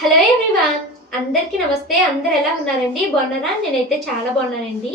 Hello everyone, అందరికీ నమస్తే. అందరు ఎలా ఉన్నారండి? బాగున్నారా? నేనైతే చాలా బాగున్నానండి.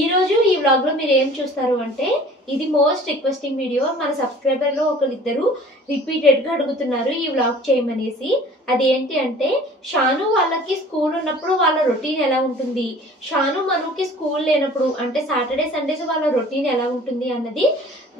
ఈరోజు ఈ వ్లాగ్లో మీరు ఏం చూస్తారు అంటే, ఇది మోస్ట్ రిక్వెస్టింగ్ వీడియో. మన సబ్స్క్రైబర్లో ఒకరిద్దరు రిపీటెడ్గా అడుగుతున్నారు ఈ వ్లాగ్ చేయమనేసి. అదేంటి అంటే, షాను వాళ్ళకి స్కూల్ ఉన్నప్పుడు వాళ్ళ రొటీన్ ఎలా ఉంటుంది, షాను మనుకి స్కూల్ లేనప్పుడు అంటే సాటర్డే సండేస్ వాళ్ళ రొటీన్ ఎలా ఉంటుంది అన్నది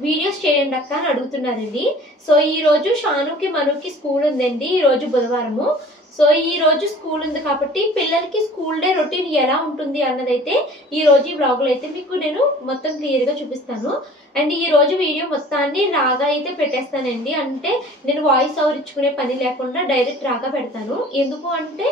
వీడియోస్ చేయండి అక్క అని అడుగుతున్నారండి. సో ఈరోజు షానుకి మనుకి స్కూల్ ఉందండి. ఈరోజు బుధవారము. సో ఈ రోజు స్కూల్ ఉంది కాబట్టి పిల్లలకి స్కూల్ డే రొటీన్ ఎలా ఉంటుంది అన్నదైతే ఈ రోజు ఈ బ్లాగ్ లో అయితే మీకు నేను మొత్తం క్లియర్ గా చూపిస్తాను. అండ్ ఈ రోజు వీడియో మొత్తాన్ని రాగా అయితే పెట్టేస్తానండి. అంటే నేను వాయిస్ ఓవర్ ఇచ్చుకునే పని లేకుండా డైరెక్ట్ రాగా పెడతాను. ఎందుకు అంటే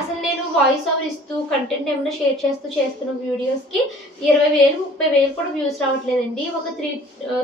అసలు నేను వాయిస్ ఓవర్ ఇస్తూ కంటెంట్ ఏమైనా షేర్ చేస్తున్న వీడియోస్ కి 20,000 30,000 కూడా వ్యూస్ రావట్లేదండి. ఒక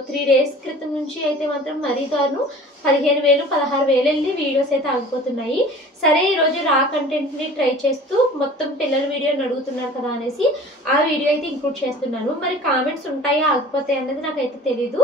త్రీ డేస్ క్రితం నుంచి అయితే మాత్రం మరీ దారుణం 15,000 16,000 వెళ్ళి వీడియోస్ అయితే ఆగిపోతున్నాయి. సరే ఈరోజు రా కంటెంట్ ని ట్రై చేస్తూ మొత్తం పిల్లల వీడియోని అడుగుతున్నారు కదా అనేసి ఆ వీడియో అయితే ఇంక్లూడ్ చేస్తున్నాను. మరి కామెంట్స్ ఉంటాయా ఆగిపోతాయి అన్నది నాకైతే తెలీదు.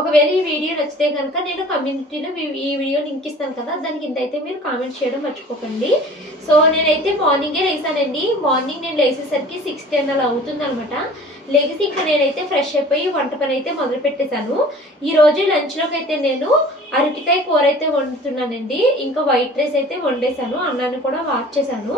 ఒకవేళ ఈ వీడియో నచ్చితే కనుక నేను కమ్యూనిటీలో ఈ వీడియో లింక్ ఇస్తాను కదా, దాని కింద అయితే మీరు కామెంట్ చేయడం మర్చిపోకండి. సో నేనైతే మార్నింగే లేసానండి. మార్నింగ్ నేను లేసేసరికి 6:10 అలా అవుతుంది అనమాట. లేచి ఇంకా నేనైతే ఫ్రెష్ అయిపోయి వంట పని అయితే మొదలు పెట్టేశాను. ఈ రోజు లంచ్ లోకి అయితే నేను అరటికాయ కూర అయితే వండుతున్నానండి. ఇంకా వైట్ రైస్ అయితే వండేసాను, అన్నాన్ని కూడా వాష్ చేశాను.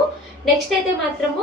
నెక్స్ట్ అయితే మాత్రము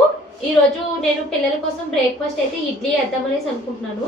ఈరోజు నేను పిల్లల కోసం బ్రేక్ఫాస్ట్ అయితే ఇడ్లీ వేద్దామనేసి అనుకుంటున్నాను.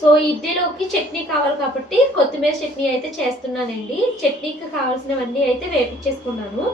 సో ఇడ్లీలోకి చట్నీ కావాలి కాబట్టి కొత్తిమీర చట్నీ అయితే చేస్తున్నానండి. చట్నీకి కావాల్సినవన్నీ అయితే వేపించేసుకున్నాను.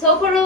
సో ఇప్పుడు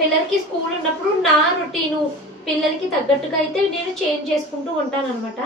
పిల్లలకి స్కూల్ ఉన్నప్పుడు నా రొటీను పిల్లలకి తగ్గట్టుగా అయితే నేను చేంజ్ చేసుకుంటూ ఉంటాను అనమాట.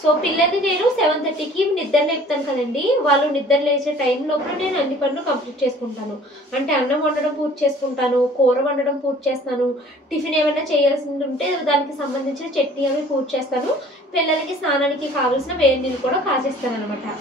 సో పిల్లల్ని నేను 7:30కి నిద్ర లేపుతాను కదండి. వాళ్ళు నిద్ర లేచే టైం లోపల నేను అన్ని పనులు కంప్లీట్ చేసుకుంటాను. అంటే అన్నం వండడం పూర్తి చేసుకుంటాను, కూర వండడం పూర్తి చేస్తాను, టిఫిన్ ఏమైనా చేయాల్సింది ఉంటే దానికి సంబంధించిన చట్నీ అవి పూర్తి చేస్తాను. పిల్లలకి స్నానానికి కావాల్సిన వేడి నీళ్ళు కూడా కాచేస్తాను అనమాట.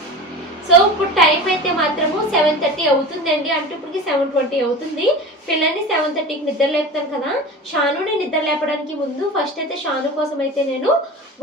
సో ఇప్పుడు టైం అయితే మాత్రము 7:30 అవుతుందండి. అంటే ఇప్పటికి 7:20 అవుతుంది. పిల్లల్ని 7:30కి నిద్ర లేపుతాను కదా. షానుని నిద్ర లేపడానికి ముందు ఫస్ట్ అయితే షాను కోసం అయితే నేను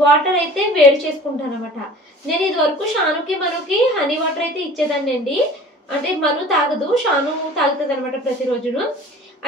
వాటర్ అయితే వేడి చేసుకుంటాను అనమాట. నేను ఇది వరకు షానుకి మనుకి హనీ వాటర్ అయితే ఇచ్చేదాన్ని అండి. అంటే మను తాగదు, షాను తాగుతుంది అనమాట ప్రతిరోజును.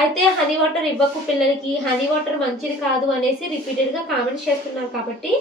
అయితే హనీ వాటర్ ఇవ్వకు పిల్లలకి, హనీ వాటర్ మంచిది కాదు అనేసి రిపీటెడ్గా కామెంట్స్ చేస్తున్నారు కాబట్టి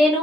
నేను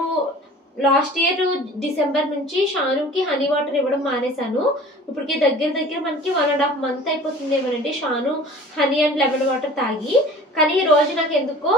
లాస్ట్ ఇయర్ డిసెంబర్ నుంచి షానుకి హనీ వాటర్ ఇవ్వడం మానేశాను. ఇప్పటికి దగ్గర మనకి 1.5 month అయిపోతుందేమోనండి Shanu honey and lemon water తాగి. కానీ ఈ రోజు నాకు ఎందుకో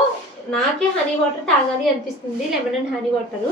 నాకే హనీ వాటర్ తాగాలి అనిపిస్తుంది, lemon and honey water.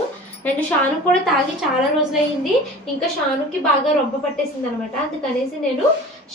And Shanu కూడా తాగి చాలా రోజులు అయింది. ఇంకా షానుకి బాగా రొంప పట్టేసింది అనమాట. అందుకనేసి నేను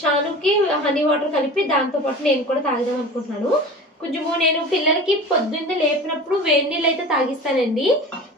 షానుకి హనీ వాటర్ కలిపి దాంతోపాటు నేను కూడా తాగుదాం అనుకుంటున్నాను. కొంచెము నేను పిల్లలకి పొద్దున్నే లేపినప్పుడు వేడి నీళ్ళు అయితే తాగిస్తానండి.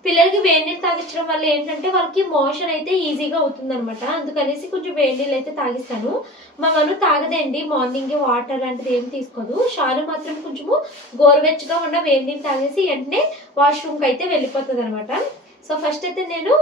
పిల్లలకి వేడి నీళ్ళు తాగించడం వల్ల ఏంటంటే వాళ్ళకి మోషన్ అయితే ఈజీగా అవుతుంది అనమాట. అందుకనేసి కొంచెం వేడి నీళ్ళు అయితే తాగిస్తాను. మా మను తాగదండి, మార్నింగ్ వాటర్ లాంటిది ఏం తీసుకోదు. షాను మాత్రం కొంచెము గోరువెచ్చగా ఉన్న వేడి నీళ్ళు తాగేసి వెంటనే వాష్రూమ్కి అయితే వెళ్ళిపోతుంది అనమాట. సో ఫస్ట్ అయితే నేను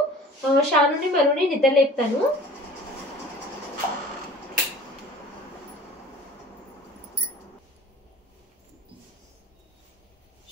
షానుని మనుని నిద్ర లేపుతాను.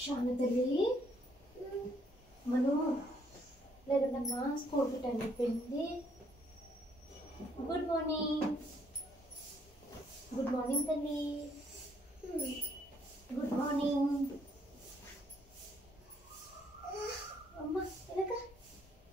షాను తల్లి, మను లేదమ్మా, స్కూల్కి టైం అయిపోయింది. Good morning. గుడ్ మార్నింగ్ తల్లి, గుడ్ మార్నింగ్. అమ్మ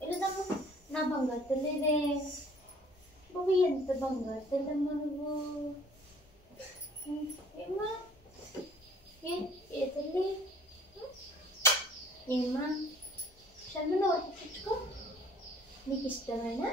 వెళ్ళదమ్మా, నా బంగారు తల్లిదే. నువ్వు ఎంత బంగారు తల్లమ్మా నువ్వు. ఏమ్మా ఏ తల్లి, ఏమ్మా షన్నులో తెచ్చుకో. నీకు ఇష్టమైన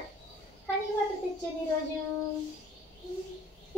హనీ వాటర్ తెచ్చాను ఈరోజు.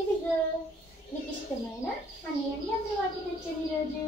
ఇదిగో నీకు ఇష్టమైన హనీ అండ్ లెమన్ వాటర్ తెచ్చాను ఈరోజు.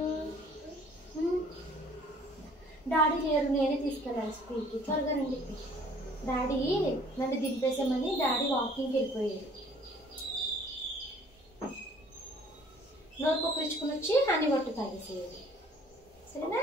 డాడీ లేరు, నేనే తీసుకెళ్ళాలి స్కూల్కి. త్వరగా రండి. డాడీ నన్ను దింపేసామని డాడీ వాకింగ్కి వెళ్ళిపోయాడు. నోరు పొక్కరించుకుని వచ్చి హనీ వాటర్ తాగేసేయాలి, సరేనా?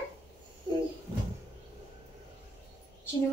చిను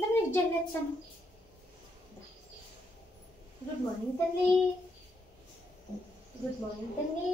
నీకు జల్లేస్తాను. గుడ్ మార్నింగ్ తల్లి, గుడ్ మార్నింగ్ తల్లి.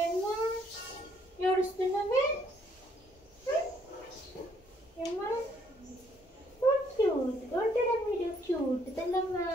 ఏమ్మా ఏడుస్తున్నావే? ఏమ్మా క్యూట్గా ఉంటాడా మీరు? క్యూట్ తల్లమ్మా.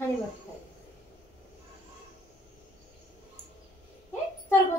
హనీ వాటర్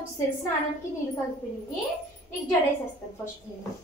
వచ్చేసి స్నానానికి నీళ్ళు కలిపిపోయి నీకు జడేసేస్తాను ఫస్ట్ నేను.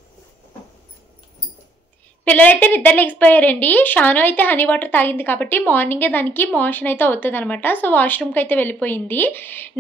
పిల్లలైతే నిద్ర లేకపోయారండి. షాను అయితే హనీ వాటర్ తాగింది కాబట్టి మార్నింగే దానికి మోషన్ అయితే అవుతుంది అనమాట. సో వాష్రూమ్కి అయితే వెళ్ళిపోయింది.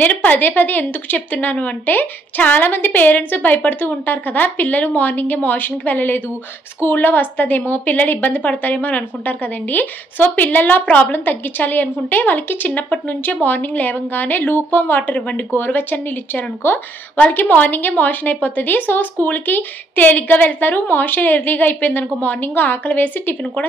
నేను పదే పదే ఎందుకు చెప్తున్నాను అంటే చాలామంది పేరెంట్స్ భయపడుతూ ఉంటారు కదా, పిల్లలు మార్నింగే మోషన్కి వెళ్ళలేదు స్కూల్లో వస్తుందేమో పిల్లలు ఇబ్బంది పడతారేమో అని అనుకుంటారు కదండి. సో పిల్లల్లో ప్రాబ్లం తగ్గించాలి అనుకుంటే వాళ్ళకి చిన్నప్పటి నుంచే మార్నింగ్ లేవగానే లూక్ వామ్ వాటర్ ఇవ్వండి. గోరువెచ్చని నీళ్ళు ఇచ్చారనుకో వాళ్ళకి మార్నింగే మోషన్ అయిపోతుంది. సో స్కూల్కి తేలిగ్గా వెళ్తారు. మోషన్ ఎర్లీగా అయిపోయింది అనుకో మార్నింగ్ ఆకలి వేసి టిఫిన్ కూడా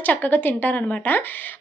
చక్కగా తింటారనమాట.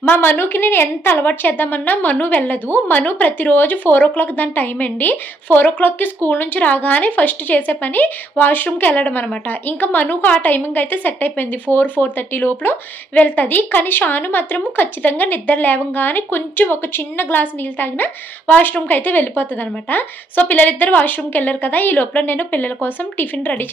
మా మనుకి నేను ఎంత అలవాటు చేద్దామన్నా మను వెళ్ళదు. మను ప్రతిరోజు 4 o'clock దాని టైం అండి. 4 o'clockకి స్కూల్ నుంచి రాగానే ఫస్ట్ చేసే పని వాష్రూమ్కి వెళ్ళడం అనమాట. ఇంకా మనుకు ఆ టైమింగ్ అయితే సెట్ అయిపోయింది. 4-4:30 లోపల వెళ్తుంది. కానీ షాను మాత్రము ఖచ్చితంగా నిద్ర లేవగానే కొంచెం ఒక చిన్న గ్లాస్ నీళ్ళు తాగినా వాష్రూమ్కి అయితే వెళ్ళిపోతుంది అనమాట. సో పిల్లలిద్దరు వాష్రూమ్కి వెళ్ళారు కదా, ఈ లోపల నేను పిల్లల కోసం టిఫిన్ రెడీ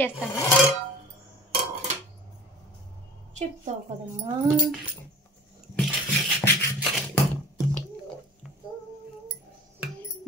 చేస్తాను. చెప్తావు కదమ్మా.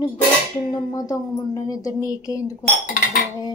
నిద్ర వస్తుందమ్మా, దొంగముండ నిద్ర నీకే ఎందుకు వస్తుంది?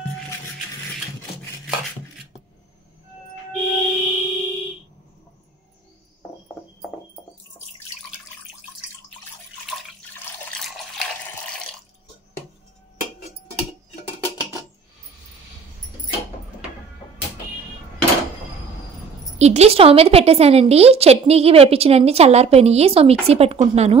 ఇడ్లీ స్టవ్ మీద పెట్టేశానండి. చట్నీకి వేపించినన్ని చల్లారిపోయినాయి. సో మిక్సీ పెట్టుకుంటున్నాను.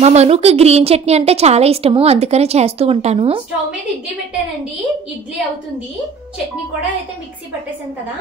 మా మనుకి గ్రీన్ చట్నీ అంటే చాలా ఇష్టము, అందుకనే చేస్తూ ఉంటాను. స్టవ్ మీద ఇడ్లీ పెట్టానండి. ఇడ్లీ అవుతుంది. చట్నీ కూడా అయితే మిక్సీ పట్టేసాను కదా.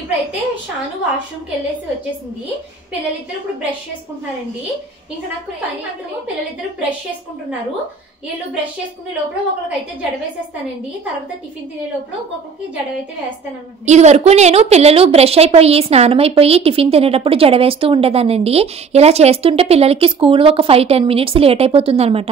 ఇప్పుడైతే షాను వాష్రూమ్కి వెళ్ళేసి వచ్చేసింది. పిల్లలిద్దరు ఇప్పుడు బ్రష్ చేసుకుంటున్నారండి. ఇంకా నాకు పని మాత్రము పిల్లలిద్దరు బ్రష్ చేసుకుంటున్నారు. వీళ్ళు బ్రష్ చేసుకునే లోపల ఒకరికైతే జడ వేసేస్తానండి. తర్వాత టిఫిన్ తినే లోపల ఒక్కొక్కరికి జడ అయితే వేస్తాను అనమాట. ఇది వరకు నేను పిల్లలు బ్రష్ అయిపోయి స్నానం అయిపోయి టిఫిన్ తినేటప్పుడు జడ వేస్తూ ఉండేదానండి. ఇలా చేస్తుంటే పిల్లలకి స్కూల్ ఒక 5-10 minutes లేట్ అయిపోతుంది అనమాట.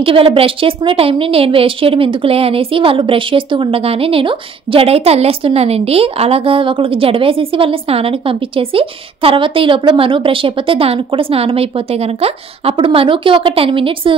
ఇంక వీళ్ళు బ్రష్ చేసుకునే టైంని నేను వేస్ట్ చేయడం ఎందుకులే అనేసి వాళ్ళు బ్రష్ చేస్తూ ఉండగానే నేను జడ అయితే అల్లేస్తున్నానండి. అలాగా ఒకరికి జడ వేసేసి వాళ్ళని స్నానానికి పంపించేసి తర్వాత ఈ లోపల మను బ్రష్ అయిపోతే దానికి కూడా స్నానం అయిపోతే కనుక అప్పుడు మనుకి ఒక 10 minutes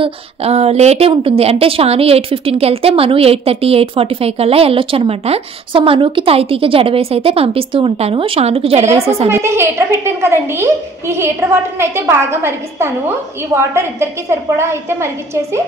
లేటే ఉంటుంది. అంటే షాను 8:15కి వెళ్తే మను 8:30, 8:45 కల్లా వెళ్ళొచ్చు అనమాట. సో మనుకి తాయితీగా జడ వేసి అయితే పంపిస్తూ ఉంటాను. షానుకి జడ వేసేసాను. అయితే హీటర్ పెట్టాను కదండి, ఈ హీటర్ వాటర్ని అయితే బాగా మరిగిస్తాను. ఈ వాటర్ ఇద్దరికి సరిపడా అయితే మరిగిచ్చేసి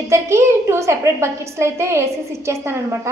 ఇద్దరికి 2 separate బకెట్స్లో అయితే వేసేసి ఇచ్చేస్తాను అనమాట.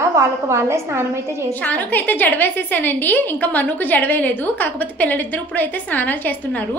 వాళ్ళే స్నానం అయితే చేసి షానుకి అయితే జడ వేసేసానండి. ఇంకా మనుకు జడ వేయలేదు. కాకపోతే పిల్లలిద్దరూ ఇప్పుడు అయితే స్నానాలు చేస్తున్నారు.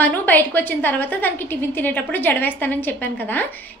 మను బయటకు వచ్చిన తర్వాత దానికి టిఫిన్ తినేటప్పుడు జడ వేస్తానని చెప్పాను కదా.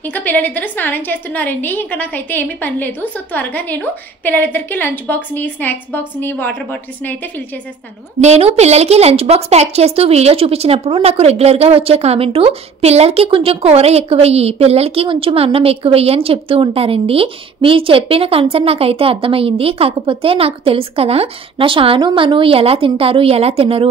ఇంకా పిల్లలిద్దరూ స్నానం చేస్తున్నారండి. ఇంకా నాకైతే ఏమీ పని లేదు. సో త్వరగా నేను పిల్లలిద్దరికి లంచ్ బాక్స్ని, స్నాక్స్ బాక్స్ని, వాటర్ బాటిల్స్ని అయితే ఫిల్ చేసేస్తాను. నేను పిల్లలకి లంచ్ బాక్స్ ప్యాక్ చేస్తూ వీడియో చూపించినప్పుడు నాకు రెగ్యులర్గా వచ్చే కామెంటు పిల్లలకి కొంచెం కూర ఎక్కువయ్యి, పిల్లలకి కొంచెం అన్నం ఎక్కువయ్యి అని చెప్తూ ఉంటారండి. మీరు చెప్పిన కన్సర్న్ నాకైతే అర్థమయ్యింది. కాకపోతే నాకు తెలుసు కదా నా షాను మను ఎలా తింటారు ఎలా తినరు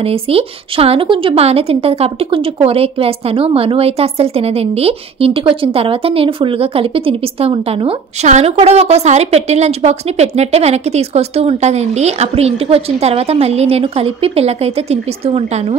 అనేసి. షాను కొంచెం బాగానే తింటుంది కాబట్టి కొంచెం కూర ఎక్కువ వేస్తాను. మను అయితే అస్సలు తినదండి. ఇంటికి వచ్చిన తర్వాత నేను ఫుల్గా కలిపి తినిపిస్తూ ఉంటాను. షాను కూడా ఒక్కోసారి పెట్టిన లంచ్ బాక్స్ని పెట్టినట్టే వెనక్కి తీసుకొస్తూ ఉంటుందండి. అప్పుడు ఇంటికి వచ్చిన తర్వాత మళ్ళీ నేను కలిపి పిల్లకైతే తినిపిస్తూ ఉంటాను.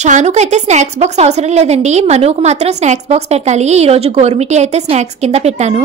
షానుకు అయితే స్నాక్స్ బాక్స్ అవసరం లేదండి. మనుకు మాత్రం స్నాక్స్ బాక్స్ పెట్టాలి. ఈరోజు గోర్మిటీ అయితే స్నాక్స్ కింద పెట్టాను.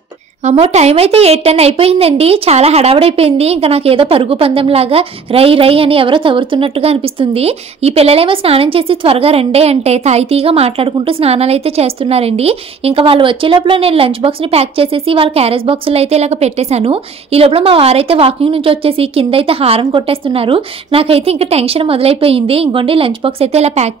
అమ్మో టైం అయితే 8:10 అయిపోయిందండి. చాలా హడావుడైపోయింది. ఇంకా నాకు ఏదో పరుగు పందెం లాగా రై రై అని ఎవరో తవ్వుతున్నట్టుగా అనిపిస్తుంది. ఈ పిల్లలేమో స్నానం చేసి త్వరగా రండే అంటే తాయితీగా మాట్లాడుకుంటూ స్నానాలు అయితే చేస్తున్నారండి. ఇంకా వాళ్ళు వచ్చే లోపల నేను లంచ్ బాక్స్ని ప్యాక్ చేసేసి వాళ్ళ క్యారేజ్ బాక్సులు అయితే ఇలాగ పెట్టేశాను. ఈ లోపల మా వారైతే వాకింగ్ నుంచి వచ్చేసి కింద అయితే హారం కొట్టేస్తున్నారు. నాకైతే ఇంకా టెన్షన్ మొదలైపోయింది. ఇంకోండి లంచ్ బాక్స్ అయితే ఇలా ప్యాక్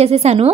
చేసేసాను.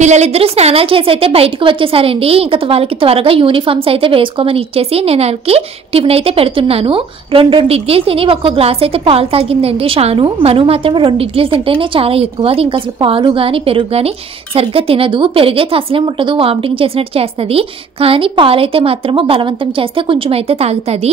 పిల్లలిద్దరూ స్నానాలు చేసి అయితే బయటకు వచ్చేసారండి. ఇంకా వాళ్ళకి త్వరగా యూనిఫామ్స్ అయితే వేసుకోమని ఇచ్చేసి నేను వాళ్ళకి టిఫిన్ అయితే పెడుతున్నాను. రెండు ఇడ్లీలు తిని ఒక గ్లాస్ అయితే పాలు తాగిందండి షాను. మను మాత్రం 2 ఇడ్లీలు తింటేనే చాలా ఎక్కువ. అది ఇంకా అసలు పాలు కానీ పెరుగు కానీ సరిగ్గా తినదు. పెరుగు అయితే అసలే ముట్టదు, వామిటింగ్ చేసినట్టు చేస్తుంది. కానీ పాలు అయితే మాత్రము బలవంతం చేస్తే కొంచెం అయితే తాగుతుంది.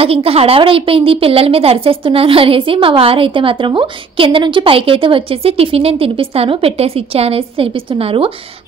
నాకు ఇంకా హడావిడి అయిపోయింది, పిల్లల మీద అరిసేస్తున్నారు అనేసి మా వారు అయితే మాత్రము కింద నుంచి పైకి అయితే వచ్చేసి టిఫిన్ నేను తినిపిస్తాను పెట్టేసి ఇచ్చా అనేసి తినిపిస్తున్నారు.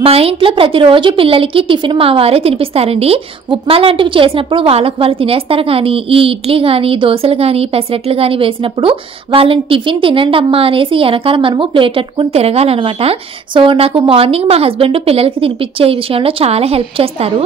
మా ఇంట్లో ప్రతిరోజు పిల్లలకి టిఫిన్ మా వారే తినిపిస్తారండి. ఉప్మా లాంటివి చేసినప్పుడు వాళ్ళకు వాళ్ళు తినేస్తారు, కానీ ఈ ఇడ్లీ కానీ దోశలు కానీ పెసరట్లు కానీ వేసినప్పుడు వాళ్ళని టిఫిన్ తినండి అమ్మా అనేసి వెనకాల మనము ప్లేట్ కట్టుకుని తిరగాలన్నమాట. సో నాకు మార్నింగ్ మా హస్బెండ్ పిల్లలకి తినిపించే విషయంలో చాలా హెల్ప్ చేస్తారు.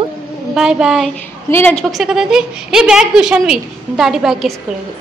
Bye bye. నీ లంచ్ బాక్సే కదా అది. ఏ బ్యాగ్ కూర్చొని డాడీ బ్యాగ్ వేసుకోలేదు.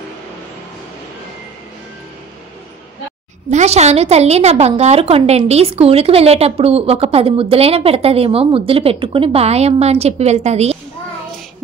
నా షాను తల్లి నా బంగారు కొండండి. స్కూల్కి వెళ్ళేటప్పుడు ఒక 10 ముద్దులైనా పెడతాదేమో. ముద్దులు పెట్టుకుని బాయ్ అమ్మ అని చెప్పి వెళ్తుంది.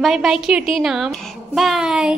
బాయ్ బాయ్ క్యూటీనా, బాయ్.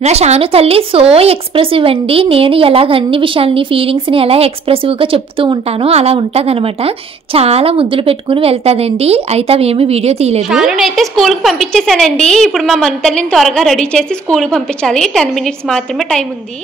నా షాను తల్లి సో ఎక్స్ప్రెసివ్ అండి. నేను ఎలాగ అన్ని విషయాల్ని ఫీలింగ్స్ని ఎలా ఎక్స్ప్రెసివ్గా చెప్తూ ఉంటానో అలా ఉంటుంది అనమాట. చాలా ముద్దులు పెట్టుకుని వెళ్తాదండి. అయితే అవేమి వీడియో తీయలేదు. అయితే స్కూల్కి పంపించేశానండి. ఇప్పుడు మా మన తల్లిని త్వరగా రెడీ చేసి స్కూల్కి పంపించాలి. 10 మినిట్స్ మాత్రమే టైం ఉంది.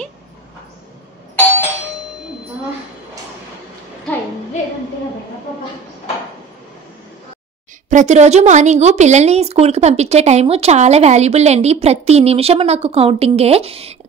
ప్రతిరోజు మార్నింగ్ పిల్లల్ని స్కూల్కి పంపించే టైము చాలా వాల్యుబుల్ అండి. ప్రతి నిమిషం నాకు కౌంటింగే.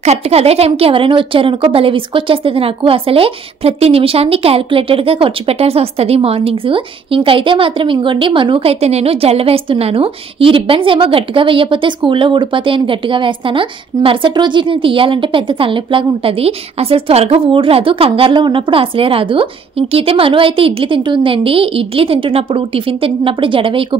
కరెక్ట్గా అదే టైంకి ఎవరైనా వచ్చారనుకో భలే విసుకొచ్చేస్తుంది నాకు. అసలే ప్రతి నిమిషాన్ని క్యాలిక్యులేటెడ్గా ఖర్చు పెట్టాల్సి వస్తుంది మార్నింగ్స్. ఇంకైతే మాత్రం ఇంకోండి మనుకైతే నేను జల్ల వేస్తున్నాను. ఈ రిబ్బన్స్ ఏమో గట్టిగా వేయకపోతే స్కూల్లో ఊడిపోతాయి అని గట్టిగా వేస్తానా. మరుసటి రోజు వీటిని తీయాలంటే పెద్ద తలనొప్పిలాగా ఉంటుంది. అసలు త్వరగా ఊడు రాదు, కంగారులో ఉన్నప్పుడు అసలే రాదు. ఇంకైతే మను అయితే ఇడ్లీ తింటుందండి. ఇడ్లీ తింటున్నప్పుడు టిఫిన్ తింటున్నప్పుడు జడవేయకు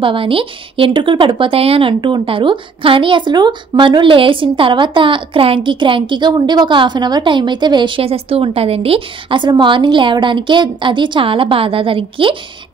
భవాని ఎంట్రుకలు పడిపోతాయి అని అంటూ ఉంటారు. కానీ అసలు మను లేచిన తర్వాత క్రాంకీగా ఉండి ఒక 1/2 అవర్ టైం అయితే వేస్ట్ చేసేస్తూ ఉంటుందండి. అసలు మార్నింగ్ లేవడానికే అది చాలా బాధ దానికి.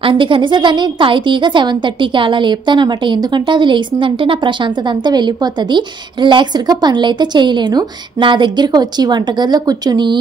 అందుకనేసి దాన్ని తాయితీగా 7:30కి అలా లేపుతానమాట. ఎందుకంటే అది లేచిందంటే నా ప్రశాంతత అంతా వెళ్ళిపోతుంది. రిలాక్స్డ్గా పనులు అయితే చేయలేను. నా దగ్గరికి వచ్చి వంటగదిలో కూర్చుని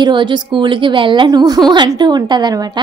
ఈరోజు స్కూల్కి వెళ్ళను అంటూ ఉంటుంది అనమాట.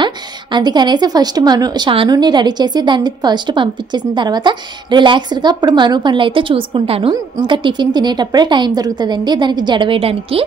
అందుకనేసి ఫస్ట్ షానుని రెడీ చేసి దాన్ని ఫస్ట్ పంపించేసిన తర్వాత రిలాక్స్డ్గా అప్పుడు మను పనులు అయితే చూసుకుంటాను. ఇంకా టిఫిన్ తినేటప్పుడే టైం దొరుకుతుందండి దానికి జడ వేయడానికి.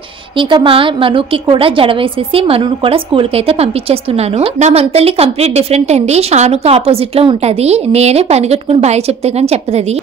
ఇంకా మా మనుకి కూడా జడ వేసేసి మనును కూడా స్కూల్కి అయితే పంపించేస్తున్నాను. నా మంతల్లి కంప్లీట్ డిఫరెంట్ అండి. షానుకు ఆపోజిట్లో ఉంటుంది. నేనే పని కట్టుకుని బాయ్ చెప్తే కానీ చెప్పదు అది.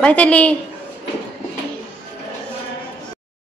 బాయ్ తల్లి.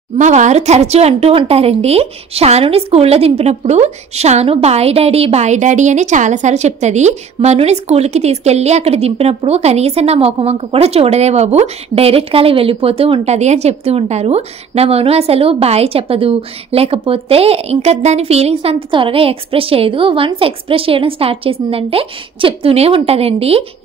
మా వారు తరచూ అంటూ ఉంటారండి, షానుని స్కూల్లో దింపినప్పుడు షాను బాయ్ డాడీ అని చాలాసార్లు చెప్తుంది. మనుని స్కూల్కి తీసుకెళ్ళి అక్కడ దింపినప్పుడు కనీసం నా ముఖం వంక కూడా చూడదే బాబు, డైరెక్ట్గా అలా వెళ్ళిపోతూ ఉంటుంది అని చెప్తూ ఉంటారు. నా మను అసలు బాయ్ చెప్పదు, లేకపోతే ఇంకా దాని ఫీలింగ్స్ అంత త్వరగా ఎక్స్ప్రెస్ చేయదు. వన్స్ ఎక్స్ప్రెస్ చేయడం స్టార్ట్ చేసిందంటే చెప్తూనే ఉంటుందండి.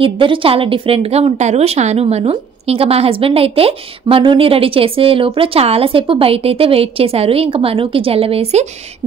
ఇద్దరు చాలా డిఫరెంట్గా ఉంటారు షాను మను. ఇంకా మా హస్బెండ్ అయితే మనుని రెడీ చేసే లోపల చాలాసేపు బయట అయితే వెయిట్ చేశారు. ఇంకా మనుకి జల్ల వేసి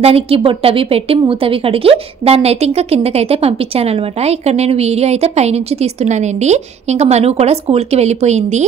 దానికి బొట్టవి పెట్టి మూతవి కడిగి దాన్ని అయితే ఇంకా కిందకైతే పంపించాను అనమాట. ఇక్కడ నేను వీడియో అయితే పైనుంచి తీస్తున్నానండి. ఇంకా మను కూడా స్కూల్కి వెళ్ళిపోయింది.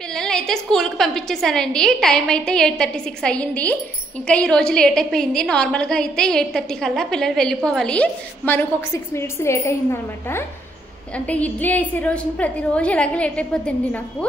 పిల్లల్ని అయితే స్కూల్కి పంపించేశానండి. టైం అయితే 8:36 అయ్యింది. ఇంకా ఈరోజు లేట్ అయిపోయింది. నార్మల్గా అయితే 8:30 కల్లా పిల్లలు వెళ్ళిపోవాలి. మనకు ఒక 6 మినిట్స్ లేట్ అయ్యిందనమాట. అంటే ఇడ్లీ వేసే రోజున ప్రతిరోజు ఇలాగే లేట్ అయిపోద్దండి నాకు.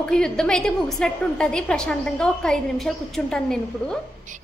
ఒక యుద్ధం అయితే ముగిసినట్టు ఉంటుంది. ప్రశాంతంగా ఒక 5 నిమిషాలు కూర్చుంటాను నేను ఇప్పుడు.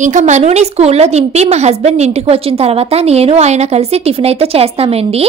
ఇంకా మనుని స్కూల్లో దింపి మా హస్బెండ్ ఇంటికి వచ్చిన తర్వాత నేను ఆయన కలిసి టిఫిన్ అయితే చేస్తామండి.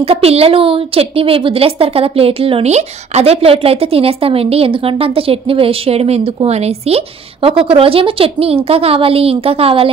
ఇంకా పిల్లలు చట్నీ వదిలేస్తారు కదా ప్లేట్లలోని, అదే ప్లేట్లో అయితే తినేస్తామండి. ఎందుకంటే అంత చట్నీ వేస్ట్ చేయడం ఎందుకు అనేసి. ఒక్కొక్క రోజేమో చట్నీ ఇంకా కావాలి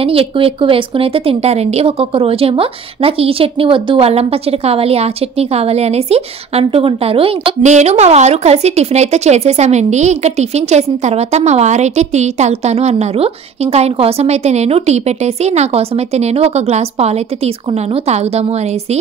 అని ఎక్కువ వేసుకుని అయితే తింటారండి. ఒక్కొక్క రోజేమో నాకు ఈ చట్నీ వద్దు, అల్లం పచ్చడి కావాలి, ఆ చట్నీ కావాలి అనేసి అంటూ ఉంటారు. ఇంకా నేను మా వారు కలిసి టిఫిన్ అయితే చేసేసామండి. ఇంకా టిఫిన్ చేసిన తర్వాత మా వారైతే టీ తాగుతాను అన్నారు. ఇంకా ఆయన కోసం అయితే నేను టీ పెట్టేసి నా కోసం అయితే నేను ఒక గ్లాస్ పాలు అయితే తీసుకున్నాను తాగుదాము అనేసి.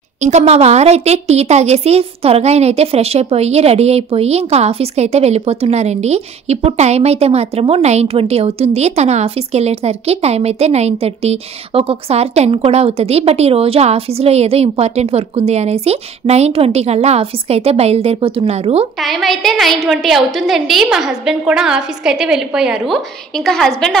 ఇంకా మా వారైతే టీ తాగేసి త్వరగా ఆయనైతే ఫ్రెష్ అయిపోయి రెడీ అయిపోయి ఇంకా ఆఫీస్కి అయితే వెళ్ళిపోతున్నారండి. ఇప్పుడు టైం అయితే మాత్రము 9:20 అవుతుంది. తన ఆఫీస్కి వెళ్ళేసరికి టైం అయితే 9:30, ఒక్కొక్కసారి 10 కూడా అవుతుంది. బట్ ఈరోజు ఆఫీస్లో ఏదో ఇంపార్టెంట్ వర్క్ ఉంది అనేసి 9:20 కల్లా ఆఫీస్కి అయితే బయలుదేరిపోతున్నారు. టైం అయితే 9:20 అవుతుందండి. మా హస్బెండ్ కూడా ఆఫీస్కి అయితే వెళ్ళిపోయారు. ఇంకా హస్బెండ్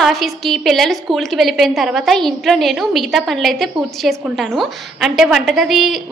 ఆఫీస్కి, పిల్లలు స్కూల్కి వెళ్ళిపోయిన తర్వాత ఇంట్లో నేను మిగతా పనులు అయితే పూర్తి చేసుకుంటాను. అంటే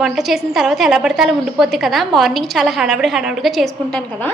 వంట చేసిన తర్వాత ఎలా పడితే అలా ఉండిపోద్ది కదా, మార్నింగ్ చాలా హడావిడిగా చేసుకుంటాను కదా.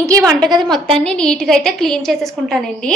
ఇంక ఈ వంటగది మొత్తాన్ని నీట్గా అయితే క్లీన్ చేసేసుకుంటానండి.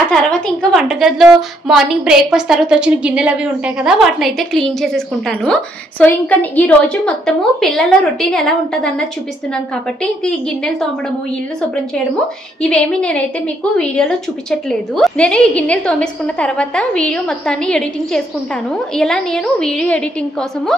ఆ తర్వాత ఇంకా వంటగదిలో మార్నింగ్ బ్రేక్ఫాస్ట్ తర్వాత వచ్చిన గిన్నెలు అవి ఉంటాయి కదా, వాటిని అయితే క్లీన్ చేసేసుకుంటాను. సో ఇంకా ఈ రోజు మొత్తము పిల్లల రొటీన్ ఎలా ఉంటుంది అన్నది చూపిస్తున్నాను కాబట్టి ఇంక ఈ గిన్నెలు తోమడము, ఇల్లు శుభ్రం చేయడము ఇవేమీ నేనైతే మీకు వీడియోలో చూపించట్లేదు. నేను ఈ గిన్నెలు తోమేసుకున్న తర్వాత వీడియో మొత్తాన్ని ఎడిటింగ్ చేసుకుంటాను. ఇలా నేను వీడియో ఎడిటింగ్ కోసము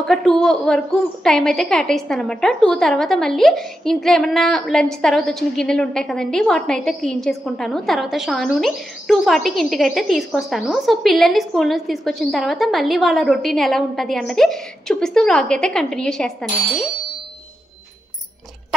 ఒక 2 వరకు టైం అయితే కేటాయిస్తాను అనమాట. 2 తర్వాత మళ్ళీ ఇంట్లో ఏమన్నా లంచ్ తర్వాత వచ్చిన గిన్నెలు ఉంటాయి కదండి, వాటిని అయితే క్లీన్ చేసుకుంటాను. తర్వాత షానుని 2:40కి ఇంటికి అయితే తీసుకొస్తాను. సో పిల్లల్ని స్కూల్ నుంచి తీసుకొచ్చిన తర్వాత మళ్ళీ వాళ్ళ రొటీన్ ఎలా ఉంటుంది అన్నది చూపిస్తూ వ్లాగ్ అయితే కంటిన్యూ చేస్తానండి.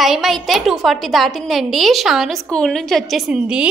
టైం అయితే 2:40 దాటిందండి. షాను స్కూల్ నుంచి వచ్చేసింది.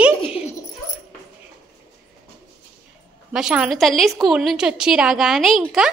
మా షాను తల్లి స్కూల్ నుంచి వచ్చి రాగానే ఇంకా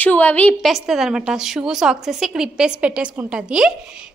షూ అవి ఇప్పేస్తుంది అనమాట. షూ సాక్స్ వేసి ఇక్కడ ఇప్పేసి పెట్టేసుకుంటుంది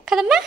కదమ్మా.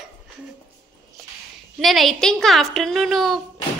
నేనైతే ఇంకా ఆఫ్టర్నూన్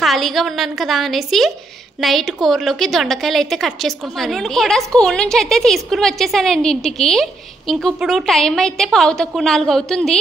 ఖాళీగా ఉన్నాను కదా అనేసి నైట్ కూరలోకి దొండకాయలు అయితే కట్ చేసుకుంటున్నాను. కూడా స్కూల్ నుంచి అయితే తీసుకుని వచ్చేసానండి ఇంటికి. ఇంక ఇప్పుడు టైం అయితే 3:45 అవుతుంది.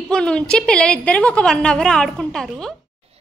ఇప్పుడు నుంచి పిల్లలిద్దరూ ఒక 1 అవర్ ఆడుకుంటారు.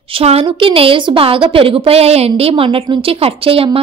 షానుకి నెయిల్స్ బాగా పెరిగిపోయాయండి. మొన్నటి నుంచి కట్ చేయమ్మా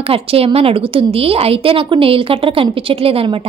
అని అడుగుతుంది. అయితే నాకు నెయిల్ కట్టర్ కనిపించట్లేదు అనమాట.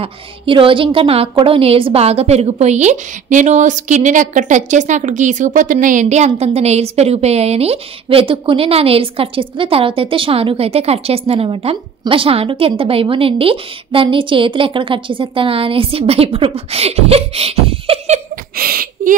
ఈరోజు ఇంకా నాకు కూడా నెయిల్స్ బాగా పెరిగిపోయి నేను స్కిన్ని ఎక్కడ టచ్ చేసినా అక్కడ గీసుకుపోతున్నాయండి. అంతంత నెయిల్స్ పెరిగిపోయాయని వెతుక్కుని నా నెయిల్స్ కట్ చేసుకుని తర్వాత అయితే షానుకి అయితే కట్ చేస్తున్నాను అనమాట. మా షానుకి ఎంత భయమోనండి, దాన్ని చేతులు ఎక్కడ కట్ చేసేస్తానా అనేసి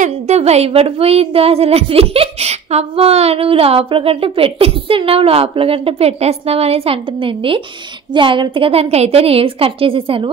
ఎంత భయపడిపోయిందో అసలు. అది అమ్మ నువ్వు లోపల గంట పెట్టేస్తున్నావు అనేసి అంటుందండి. జాగ్రత్తగా దానికైతే నెయిల్స్ కట్ చేసేసాను.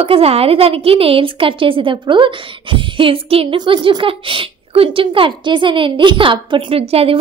ఒకసారి దానికి నెయిల్స్ కట్ చేసేటప్పుడు స్కిన్ కొంచెం కట్ చేశానండి. అప్పటి నుంచి అది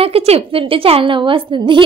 నాకు చెప్తుంటే చాలా నవ్వు వస్తుంది.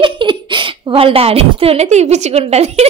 వాళ్ళ డాడీతోనే తీపించుకుంటుంది.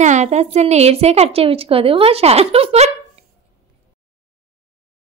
నాతో అసలు నెయిల్సే కట్ చేయించుకోదు మా షాను.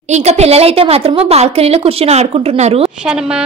ఇంకా పిల్లలైతే మాత్రము బాల్కనీలో కూర్చొని ఆడుకుంటున్నారు. షనమ్మా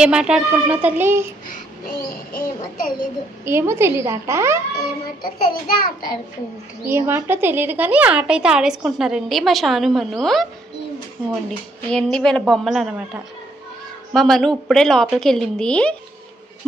ఏం ఆట ఆడుకుంటున్నావు తల్లి? ఏమో తెలీదట. ఏమాటో తెలియదు కానీ ఆట అయితే ఆడేసుకుంటున్నారండి మా షాను మను. ఇవ్వండి ఇవన్నీ వీళ్ళ బొమ్మలు అనమాట. మా మను ఇప్పుడే లోపలికి వెళ్ళింది.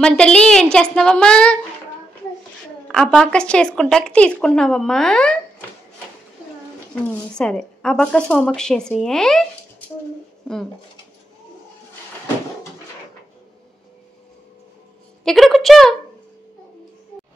మన తల్లి ఏం చేస్తున్నావమ్మా? అబాకస్ చేసుకుంటాకి తీసుకుంటున్నావమ్మా? సరే అబాకస్ హోంవర్క్ చేసి ఇక్కడ కూర్చో.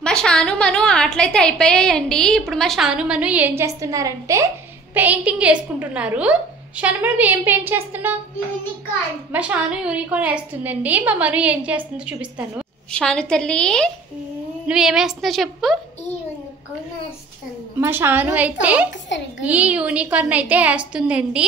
మా షాను మను ఆటలైతే అయిపోయాయండి. ఇప్పుడు మా షాను మను ఏం చేస్తున్నారంటే పెయింటింగ్ వేసుకుంటున్నారు. షాను మను ఏం పెయింట్ చేస్తున్నావు? మా షాను యూనికార్న్ వేస్తుందండి. మా మను ఏం చేస్తుందో చూపిస్తాను. షాను తల్లి నువ్వేమేస్తున్నావు చెప్పు. మా షాను అయితే ఈ యూనికార్న్ అయితే వేస్తుందండి.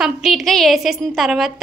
కంప్లీట్గా వేసేసిన తర్వాత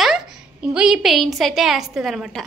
ఇంకో ఈ పెయింట్స్ అయితే వేస్తుంది అనమాట.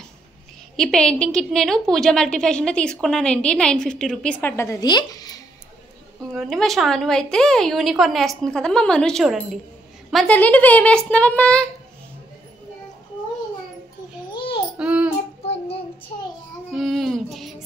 ఈ పెయింటింగ్ కిట్ నేను పూజా మల్టీఫ్యాషన్లో తీసుకున్నానండి. 950 రూపీస్ పడ్డది అది. ఇంకోండి మా షాను అయితే యూనికార్న్ వేస్తుంది కదా. మా మను చూడండి. మన తల్లి నువ్వేమేస్తున్నావమ్మా?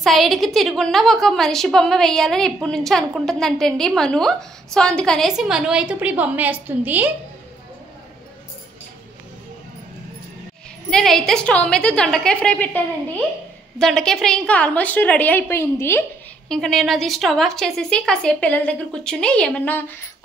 సైడ్కి తిరుగున్న ఒక మనిషి బొమ్మ వేయాలని ఎప్పటి నుంచి అనుకుంటుందంటండి మను. సో అందుకనేసి మను అయితే ఇప్పుడు ఈ బొమ్మ వేస్తుంది. నేనైతే స్టవ్ మీద దొండకాయ ఫ్రై పెట్టానండి. దొండకాయ ఫ్రై ఇంకా ఆల్మోస్ట్ రెడీ అయిపోయింది. ఇంకా నేను అది స్టవ్ ఆఫ్ చేసేసి కాసేపు పిల్లల దగ్గర కూర్చుని ఏమన్నా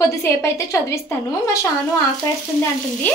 కొద్దిసేపు అయితే చదివిస్తాను. మా షాను ఆకలేస్తుంది అంటుంది.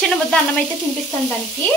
చిన్న ముద్ద అన్నం అయితే తినిపిస్తాను దానికి.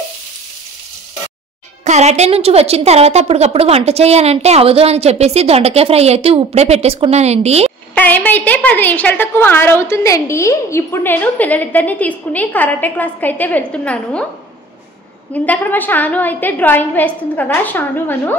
కరాటే నుంచి వచ్చిన తర్వాత అప్పటికప్పుడు వంట చేయాలంటే అవదు అని చెప్పేసి దొండకాయ ఫ్రై అయితే ఇప్పుడే పెట్టేసుకున్నానండి. టైం అయితే 10 నిమిషాలు తక్కువ 6 అవుతుందండి. ఇప్పుడు నేను పిల్లలిద్దరిని తీసుకుని కరాటే క్లాస్కి అయితే వెళ్తున్నాను. ఇందాక మా షాను అయితే డ్రాయింగ్ వేస్తుంది కదా షాను మను.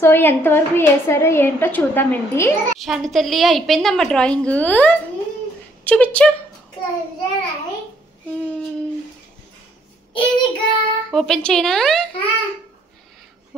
సో ఎంతవరకు వేసారో ఏంటో చూద్దామండి. షాను తల్లి అయిపోయిందమ్మా డ్రాయింగ్, చూపించు. ఓపెన్ చేయనా?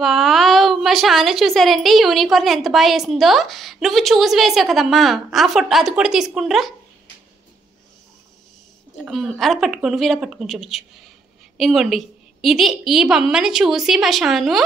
వావ్, మా షాను చూసారండి యూనికార్న్ ఎంత బాగా వేసిందో. నువ్వు చూసి వేసావు కదమ్మా, ఆ ఫోటో అది కూడా తీసుకుండ్రా. అలా పట్టుకో, నువ్వు ఇలా పట్టుకుని చూపించు. ఇంకోండి, ఇది ఈ బొమ్మని చూసి మా షాను,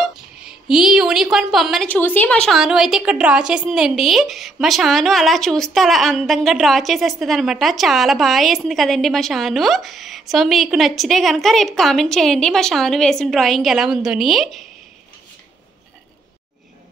ఈ యూనికార్న్ బొమ్మని చూసి మా షాను అయితే ఇక్కడ డ్రా చేసిందండి. మా షాను అలా చూస్తే అలా అందంగా డ్రా చేసేస్తుంది అనమాట. చాలా బాగా వేసింది కదండి మా షాను. సో మీకు నచ్చితే కనుక రేపు కామెంట్ చేయండి మా షాను వేసిన డ్రాయింగ్ ఎలా ఉందోని.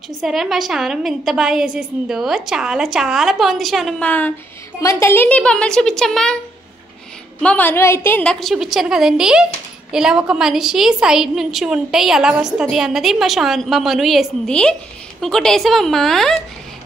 చూసారా మా షానమ్మ ఎంత బాగా వేసేసిందో, చాలా చాలా బాగుంది షానమ్మ. మన తల్లి నీ బొమ్మలు చూపించమ్మా. మా మను అయితే ఇందాక చూపించాను కదండి, ఇలా ఒక మనిషి సైడ్ నుంచి ఉంటే ఎలా వస్తుంది అన్నది మా మను వేసింది. ఇంకోటి వేసావమ్మా,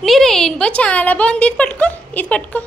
నీ రెయిన్బో చాలా బాగుంది. ఇది పట్టుకో, ఇది పట్టుకో,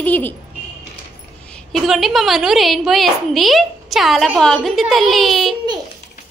ఇది ఇదిగోండి మా మను రెయిన్బో వేసింది, చాలా బాగుంది తల్లి.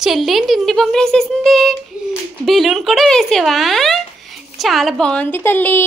చెల్లేంటి ఇన్ని బొమ్మలు వేసేసింది. బెలూన్ కూడా వేసావా? చాలా బాగుంది తల్లి.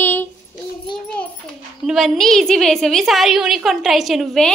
నువ్వన్నీ ఈజీ వేసావు. ఈసారి యూనికార్న్ ట్రై చేయి నువ్వే.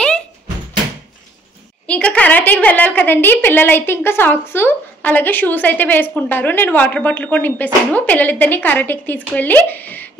ఇంకా కరాటేకి వెళ్ళాలి కదండి పిల్లలు అయితే. ఇంకా సాక్స్ అలాగే షూస్ అయితే వేసుకుంటారు. నేను వాటర్ బాటిల్ కూడా నింపేశాను. పిల్లలిద్దరిని కరాటేకి తీసుకువెళ్ళి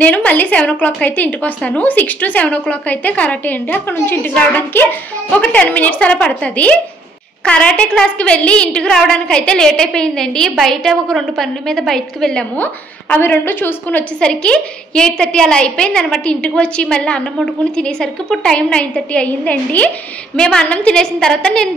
నేను మళ్ళీ 7 o'clock అయితే ఇంటికి వస్తాను. 6 to 7 o'clock అయితే కరాటే అండి. అక్కడ నుంచి ఇంటికి రావడానికి ఒక 10 minutes అలా పడుతుంది. కరాటే క్లాస్కి వెళ్ళి ఇంటికి రావడానికి అయితే లేట్ అయిపోయిందండి. బయట ఒక 2 పనుల మీద బయటకు వెళ్ళాము. అవి 2 చూసుకుని వచ్చేసరికి 8:30 అలా అయిపోయింది అనమాట. ఇంటికి వచ్చి మళ్ళీ అన్నం వండుకుని తినేసరికి ఇప్పుడు టైం 9:30 అయ్యిందండి. మేము అన్నం తినేసిన తర్వాత నేను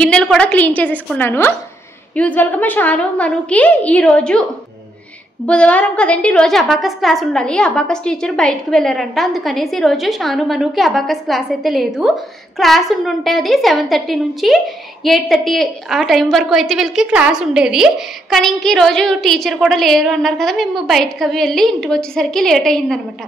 గిన్నెలు కూడా క్లీన్ చేసేసుకున్నాను. యూజువల్గా మా షాను మనుకి ఈరోజు బుధవారం కదండి, ఈరోజు అబాకస్ క్లాస్ ఉండాలి. అబాకస్ టీచర్ బయటకు వెళ్ళారంట. అందుకనేసి ఈరోజు షాను మనుకి అబాకస్ క్లాస్ అయితే లేదు. క్లాస్ ఉండుంటే అది 7:30 నుంచి 8:30 ఆ టైం వరకు అయితే వీళ్ళకి క్లాస్ ఉండేది. కానీ ఇంక ఈరోజు టీచర్ కూడా లేరు అన్నారు కదా, మేము బయటకు అవి వెళ్ళి ఇంటికి వచ్చేసరికి లేట్ అయ్యిందనమాట.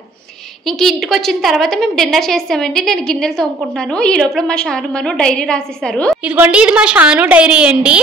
ఇంక ఇంటికి వచ్చిన తర్వాత మేము డిన్నర్ చేస్తామండి. నేను గిన్నెలు తోముకుంటున్నాను. ఈ లోపల మా షాను మను డైరీ రాసేసారు. ఇదిగోండి, ఇది మా షాను డైరీ అండి.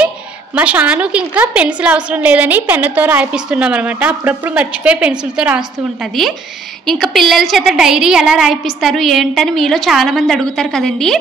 మా షానుకి ఇంకా పెన్సిల్ అవసరం లేదని పెన్నుతో రాయిపిస్తున్నాం అనమాట. అప్పుడప్పుడు మర్చిపోయి పెన్సిల్తో రాస్తూ ఉంటుంది. ఇంకా పిల్లల చేత డైరీ ఎలా రాయిపిస్తారు ఏంటని మీలో చాలామంది అడుగుతారు కదండి.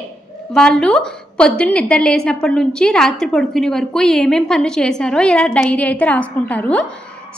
వాళ్ళు పొద్దున్న నిద్ర లేచినప్పటి నుంచి రాత్రి పడుకునే వరకు ఏమేం పనులు చేశారో ఇలా డైరీ అయితే రాసుకుంటారు.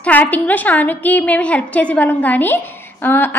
స్టార్టింగ్లో షానుకి మేము హెల్ప్ చేసే వాళ్ళం, కానీ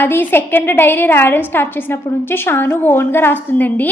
అది సెకండ్ డైరీ రాయడం స్టార్ట్ చేసినప్పటి నుంచి షాను ఓన్గా రాస్తుందండి.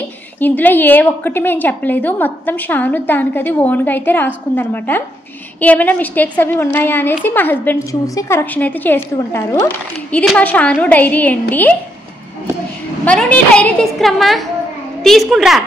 ఇందులో ఏ ఒక్కటి మేము చెప్పలేదు, మొత్తం షాను దానికి అది ఓన్గా అయితే రాసుకుందనమాట. ఏమైనా మిస్టేక్స్ అవి ఉన్నాయా అనేసి మా హస్బెండ్ చూసి కరెక్షన్ అయితే చేస్తూ ఉంటారు. ఇది మా షాను డైరీ అండి. మను నీ డైరీ తీసుకురమ్మా, తీసుకుండ్రా.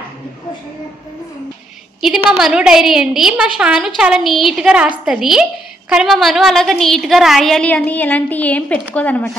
ఇది మా మను డైరీ అండి. మా షాను చాలా నీట్గా రాస్తుంది, కానీ మా మను అలాగా నీట్గా రాయాలి అని ఇలాంటి ఏం పెట్టుకోదనమాట.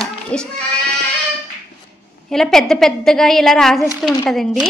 ఇలా పెద్ద పెద్దగా ఇలా రాసేస్తూ ఉంటుందండి.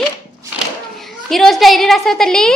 ఈరోజు డైరీ రాసావు తల్లి.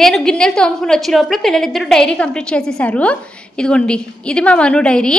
నేను గిన్నెలు తోముకుని వచ్చే లోపల పిల్లలిద్దరూ డైరీ కంప్లీట్ చేసేసారు. ఇదిగోండి, ఇది మా మను డైరీ.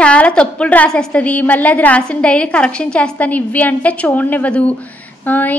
చాలా తప్పులు రాసేస్తుంది. మళ్ళీ అది రాసిన డైరీ కరెక్షన్ చేస్తాను ఇవి అంటే చూడనివ్వదు.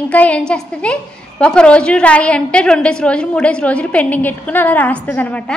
ఇంకా ఏం చేస్తుంది, ఒక రోజు రాయి అంటే 2 రోజులు 3 రోజులు పెండింగ్ పెట్టుకుని అలా రాస్తుంది అనమాట.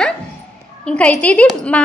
ఇంకైతే ఇది మా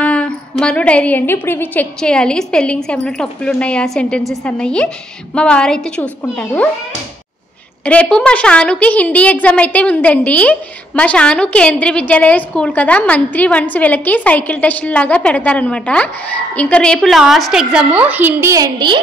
మను డైరీ అండి. ఇప్పుడు ఇవి చెక్ చేయాలి, స్పెల్లింగ్స్ ఏమైనా తప్పులు ఉన్నాయా, సెంటెన్సెస్ అన్నవి మా వారైతే చూసుకుంటారు. రేపు మా షానుకి హిందీ ఎగ్జామ్ అయితే ఉందండి. మా షాను కేంద్రీయ విద్యాలయ స్కూల్ కదా, మంత్లీ వన్స్ వీళ్ళకి సైకిల్ టెస్ట్ లాగా పెడతారనమాట. ఇంకా రేపు లాస్ట్ ఎగ్జాము హిందీ అండి.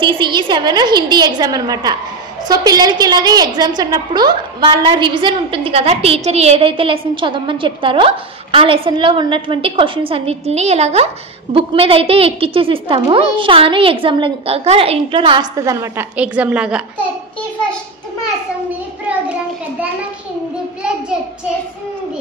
CCE 7 హిందీ ఎగ్జామ్ అనమాట. సో పిల్లలకి ఇలాగే ఎగ్జామ్స్ ఉన్నప్పుడు వాళ్ళ రివిజన్ ఉంటుంది కదా, టీచర్ ఏదైతే లెసన్ చదవమని చెప్తారో ఆ లెసన్లో ఉన్నటువంటి క్వశ్చన్స్ అన్నిటిని ఇలాగా బుక్ మీద అయితే ఎక్కిచ్చేసి ఇస్తాము. షాను ఎగ్జామ్ లాగా ఇంట్లో రాస్తుంది అనమాట, ఎగ్జామ్ లాగా.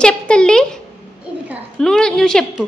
చెప్పు తల్లి, నువ్వు చెప్పు.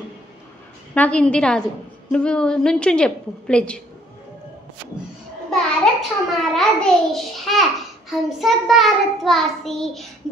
నాకు హిందీ రాదు, నువ్వు నుంచుని చెప్పు ప్లీజ్. भारत हमारा देश है, हम सब भारतवासी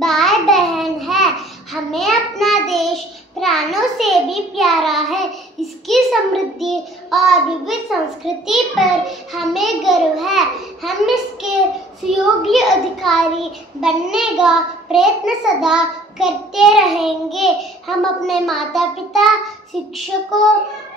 भाई बहन है। हमें अपना देश प्राणों से भी प्यारा है। इसकी समृद्धि और विविध संस्कृति पर हमें गर्व है। हम इसके सुयोग्य अधिकारी अधिकारी बनने का प्रयत्न सदा करते रहेंगे। हम अपने माता पिता, शिक्षकों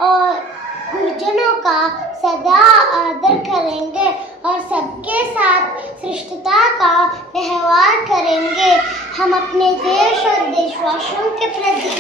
और गुरुजनों का सदा आदर करेंगे और सबके साथ शिष्टता का व्यवहार करेंगे। हम अपने देश और देशवासियों के प्रति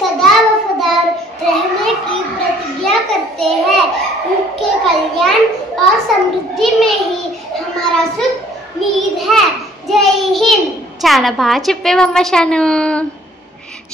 सदा वफादार रहने की प्रतिज्ञा करते हैं। उनके कल्याण और समृद्धि में ही हमारा सुख निहित है। जय हिंद। చాలా బాగా చెప్పేవమ్మా షాను.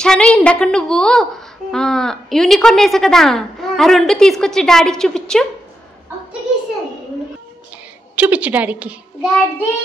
షాను ఇందాక నువ్వు యూనికార్న్ వేసావు కదా, ఆ రెండు తీసుకొచ్చి డాడీకి చూపించు. చూపించు డాడీకి. డాడీ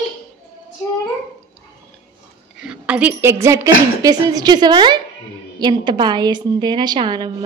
చూడు, అది ఎగ్జాక్ట్గా దింపేసింది చూసావా? ఎంత బాగా వేసిందే నా షానమ్మ.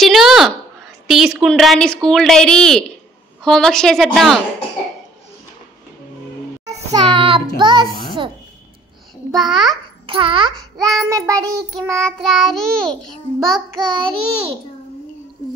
చిన్ను తీసుకుండ్రా నీ స్కూల్ డైరీ, హోంవర్క్ చేసేద్దాం. शाबाश। बा खा रा में बड़ी की मात्रा री, बकरी।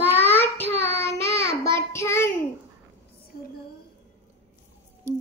बाठाना बठन,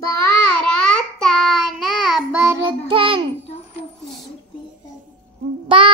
बाराताना बर्तन। बा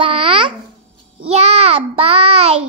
बा या बाई।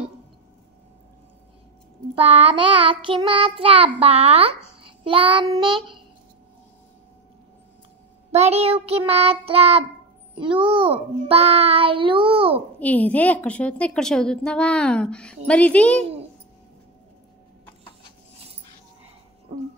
बा में आखिरी मात्रा बा, लाम में बड़ी की मात्रा लू, बालू। ఏదే ఎక్కడ చదువుతున్నా, ఇక్కడ చదువుతున్నావా? మరి ఇది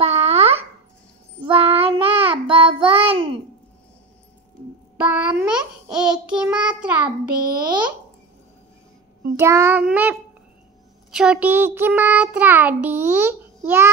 बा वाना भवन। बा में एक ही मात्रा बे, डा में छोटी की मात्रा डी या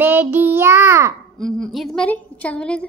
बेडिया। ఇది మరి చదవలేదు.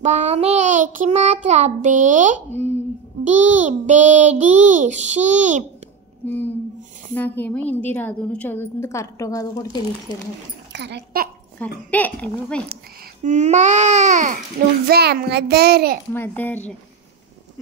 बा में एक ही मात्रा बे, डी बेडी शीप। నాకేమో హిందీ రాదు, నువ్వు చదువుతుంది కరెక్టో కాదో కూడా తెలియట్లేదు నాకు. కరెక్టే కరెక్టే. బాయ్. మా నువ్వే mother. Mother.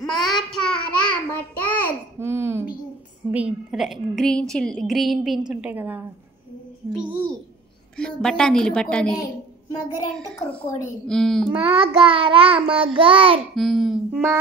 మాటారా matar. Been. Green beans ఉంటాయి కదా. పీ బఠానీలు. మగర్ అంటే క్రొకోడైల్. మా గారా మగర్. మా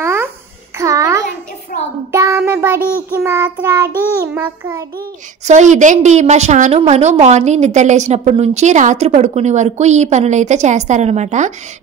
ఖా అంటే ఫ్రాగ్. డా మే బడి కి మాత్రా డి, మకడి. సో ఇదేంటి మా షాను మను మార్నింగ్ నిద్ర లేచినప్పటి నుంచి రాత్రి పడుకునే వరకు ఈ పనులైతే చేస్తారనమాట.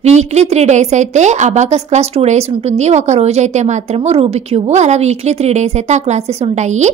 వీక్లీ 3 days అయితే అబాకస్ క్లాస్ 2 days ఉంటుంది, ఒక రోజు అయితే మాత్రము రూబిక్ క్యూబ్. అలా వీక్లీ 3 days అయితే ఆ క్లాసెస్ ఉంటాయి.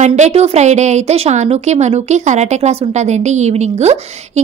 మండే టు ఫ్రైడే అయితే షానుకి మనుకి కరాటే క్లాస్ ఉంటుందండి ఈవినింగ్.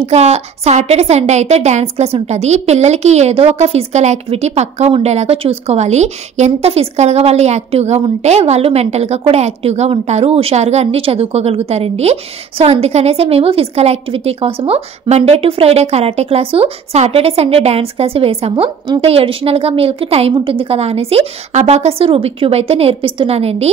ఇంకా సాటర్డే సండే అయితే డ్యాన్స్ క్లాస్ ఉంటుంది. పిల్లలకి ఏదో ఒక ఫిజికల్ యాక్టివిటీ పక్కా ఉండేలాగా చూసుకోవాలి. ఎంత ఫిజికల్గా వాళ్ళు యాక్టివ్గా ఉంటే వాళ్ళు మెంటల్గా కూడా యాక్టివ్గా ఉంటారు, హుషారుగా అన్నీ చదువుకోగలుగుతారండి. సో అందుకనేసి మేము ఫిజికల్ యాక్టివిటీ కోసము Monday to Friday karate class, Saturday Sunday dance class వేసాము. ఇంకా ఎడిషనల్గా మీల్కి టైం ఉంటుంది కదా అనేసి అబాకస్ రూబిక్ క్యూబ్ అయితే నేర్పిస్తున్నానండి.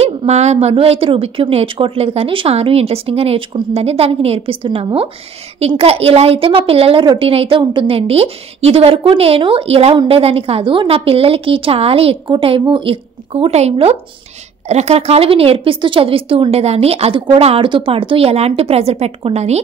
మా మను అయితే రూబిక్ క్యూబ్ నేర్చుకోవట్లేదు, కానీ షాను ఇంట్రెస్టింగ్గా నేర్చుకుంటుందని దానికి నేర్పిస్తున్నాము. ఇంకా ఇలా అయితే మా పిల్లల రొటీన్ అయితే ఉంటుందండి. ఇది వరకు నేను ఇలా ఉండేదాన్ని కాదు. నా పిల్లలకి చాలా ఎక్కువ టైంలో రకరకాలవి నేర్పిస్తూ చదివిస్తూ ఉండేదాన్ని, అది కూడా ఆడుతూ పాడుతూ, ఎలాంటి ప్రెజర్ పెట్టకుండాని.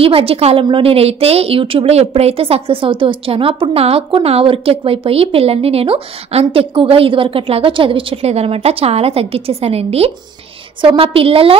ఈ మధ్య కాలంలో నేనైతే యూట్యూబ్లో ఎప్పుడైతే సక్సెస్ అవుతూ వచ్చానో అప్పుడు నాకు నా వర్క్ ఎక్కువైపోయి పిల్లల్ని నేను అంత ఎక్కువగా ఇదివరకు అట్లాగా చదివించట్లేదు అనమాట, చాలా తగ్గించేసానండి. సో మా పిల్లల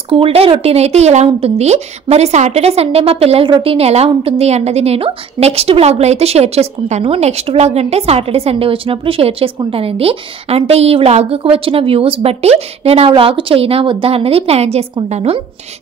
స్కూల్ డే రొటీన్ అయితే ఇలా ఉంటుంది. మరి సాటర్డే సండే మా పిల్లల రొటీన్ ఎలా ఉంటుంది అన్నది నేను నెక్స్ట్ వ్లాగ్లో అయితే షేర్ చేసుకుంటాను. నెక్స్ట్ వ్లాగ్ అంటే సాటర్డే సండే వచ్చినప్పుడు షేర్ చేసుకుంటానండి. అంటే ఈ వ్లాగ్కి వచ్చిన వ్యూస్ బట్టి నేను ఆ వ్లాగ్ చేయనా వద్దా అన్నది ప్లాన్ చేసుకుంటాను.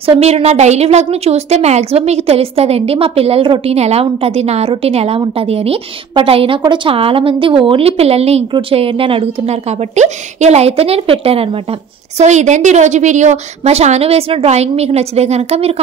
సో మీరు నా డైలీ వ్లాగ్ను చూస్తే మ్యాక్సిమం మీకు తెలుస్తుందండి మా పిల్లల రొటీన్ ఎలా ఉంటుంది, నా రొటీన్ ఎలా ఉంటుంది అని. బట్ అయినా కూడా చాలామంది ఓన్లీ పిల్లల్ని ఇంక్లూడ్ చేయండి అని అడుగుతున్నారు, కాబట్టి ఇలా అయితే నేను పెట్టాను అనమాట. సో ఇదండి ఈరోజు వీడియో. మా షాను వేసిన డ్రాయింగ్ మీకు నచ్చితే కనుక మీరు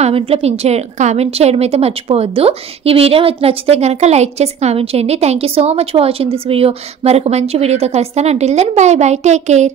కామెంట్ చేయడం అయితే మర్చిపోవద్దు. ఈ వీడియో నచ్చితే కనుక లైక్ చేసి కామెంట్ చేయండి. Thank you so much for watching this video. మరొక మంచి వీడియోతో కలుస్తాను. Until then bye bye, take care.